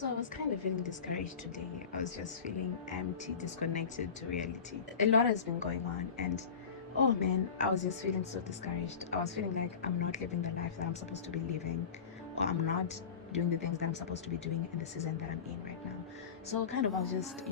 So I was kind of feeling discouraged today. I was just feeling empty, disconnected to reality. A lot has been going on, and oh man, I was just feeling so discouraged. I was feeling like I'm not living the life that I'm supposed to be living, or I'm not doing the things that I'm supposed to be doing in the season that I'm in right now. So kind of I was just,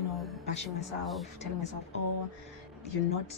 bashing myself, telling myself, oh, you're not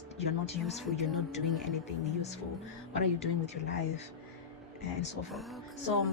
useful, you're not doing anything useful. What are you doing with your life? And so forth. So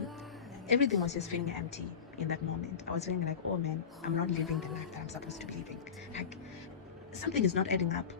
everything was just feeling empty in that moment. I was feeling like, oh man, I'm not living the life that I'm supposed to be living. Like, something is not adding up.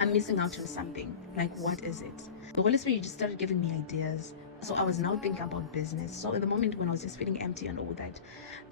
I'm missing out on something. Like, what is it? The Holy Spirit just started giving me ideas. So I was now thinking about business. So in the moment when I was just feeling empty and all that,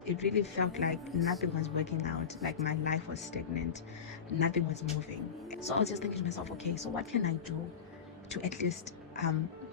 it really felt like nothing was working out. Like my life was stagnant. Nothing was moving. So I was just thinking to myself, okay, so what can I do to at least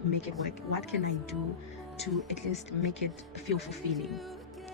make it work? What can I do to at least make it feel fulfilling?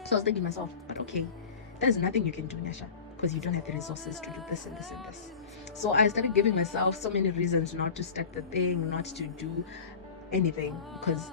So I was thinking to myself, but okay, there's nothing you can do, Nyasha, because you don't have the resources to do this and this and this. So I started giving myself so many reasons not to start the thing, not to do anything, because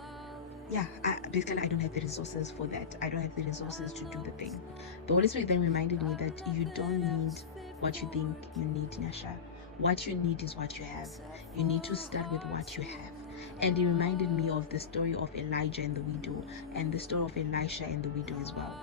basically I don't have the resources for that. I don't have the resources to do the thing. The Holy Spirit then reminded me that you don't need what you think you need, Nyasha. What you need is what you have. You need to start with what you have. And it reminded me of the story of Elijah and the widow, and the story of Elisha and the widow as well.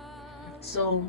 So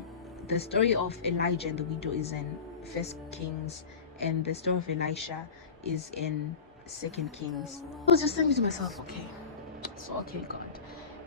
the story of Elijah and the widow is in First Kings, and the story of Elisha is in Second Kings. I was just thinking to myself, okay, God,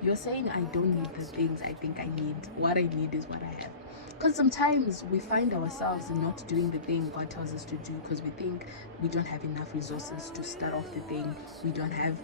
you're saying I don't need the things I think I need. What I need is what I have. Because sometimes we find ourselves not doing the thing God tells us to do because we think we don't have enough resources to start off the thing. We don't have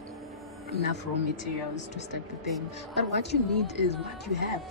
enough raw materials to start the thing. But what you need is what you have.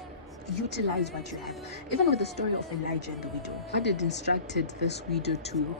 Utilize what you have. Even with the story of Elijah and the widow, God had instructed this widow to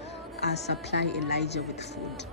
supply Elijah with food.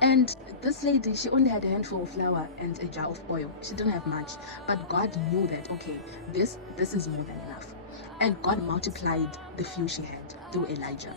And this lady, she only had a handful of flour and a jar of oil. She didn't have much, but God knew that, okay, this is more than enough. And God multiplied the few she had through Elijah.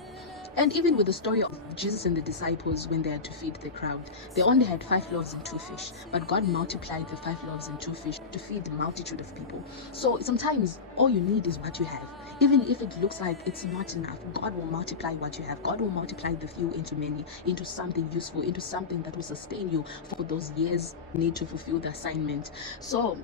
And even with the story of Jesus and the disciples when they had to feed the crowd, they only had 5 loaves and 2 fish, but God multiplied the 5 loaves and 2 fish to feed a multitude of people. So sometimes all you need is what you have. Even if it looks like it's not enough, God will multiply what you have. God will multiply the few into many, into something useful, into something that will sustain you for those years you need to fulfill the assignment. So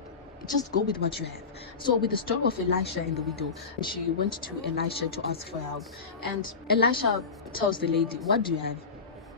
just go with what you have. So with the story of Elisha and the widow, she went to Elisha to ask for help, and Elisha tells the lady, what do you have?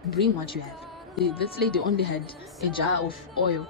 Bring what you have. This lady only had a jar of oil.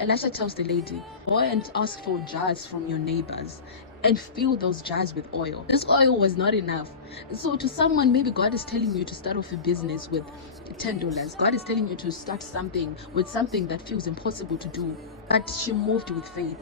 Elisha tells the lady, go and ask for jars from your neighbors and fill those jars with oil. This oil was not enough. So to someone, maybe God is telling you to start off a business with $10. God is telling you to start something with something that feels impossible to do. But she moved with faith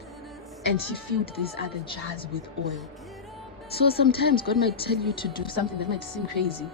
and she filled these other jars with oil. So sometimes God might tell you to do something that might seem crazy,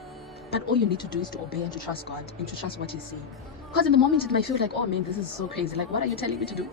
but all you need to do is to obey and to trust God and to trust what He's saying. Because in the moment it might feel like, oh man, this is so crazy. Like, what are you telling me to do?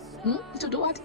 To do what?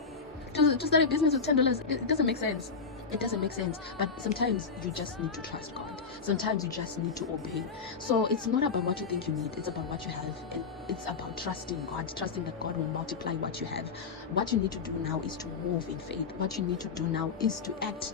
To start a business with $10? It doesn't make sense. It doesn't make sense. But sometimes you just need to trust God. Sometimes you just need to obey. So it's not about what you think you need. It's about what you have. And it's about trusting God, trusting that God will multiply what you have. What you need to do now is to move in faith. What you need to do now is to act.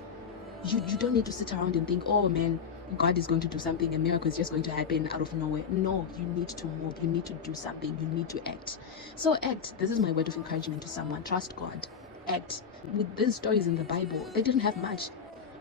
You don't need to sit around and think, oh man, God is going to do something, a miracle is just going to happen out of nowhere. No, you need to move. You need to do something. You need to act. So act. This is my word of encouragement to someone. Trust God. Act. With these stories in the Bible, they didn't have much,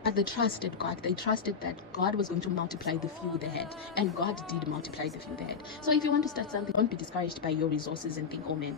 but they trusted God. They trusted that God was going to multiply the few they had, and God did multiply the few they had. So if you want to start something, don't be discouraged by your resources and think, oh man,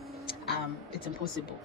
it's impossible.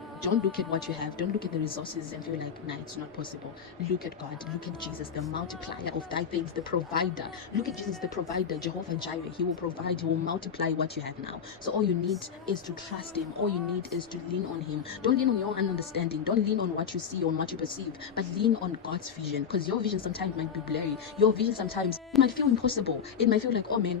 Don't look at what you have. Don't look at the resources and feel like, nah, it's not possible. Look at God. Look at Jesus, the multiplier of thy things, the provider. Look at Jesus, the provider, Jehovah Jireh. He will provide. He will multiply what you have now. So all you need is to trust Him. All you need is to lean on Him. Don't lean on your own understanding. Don't lean on what you see or what you perceive, but lean on God's vision, because your vision sometimes might be blurry. Your vision sometimes it might feel impossible. It might feel like, oh man,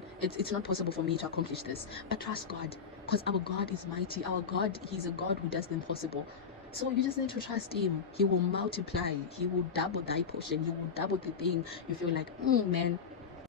it's not possible for me to accomplish this. But trust God. Because our God is mighty. Our God, He's a God who does the impossible. So you just need to trust Him. He will multiply. He will double thy portion. He will double the thing. You feel like, man,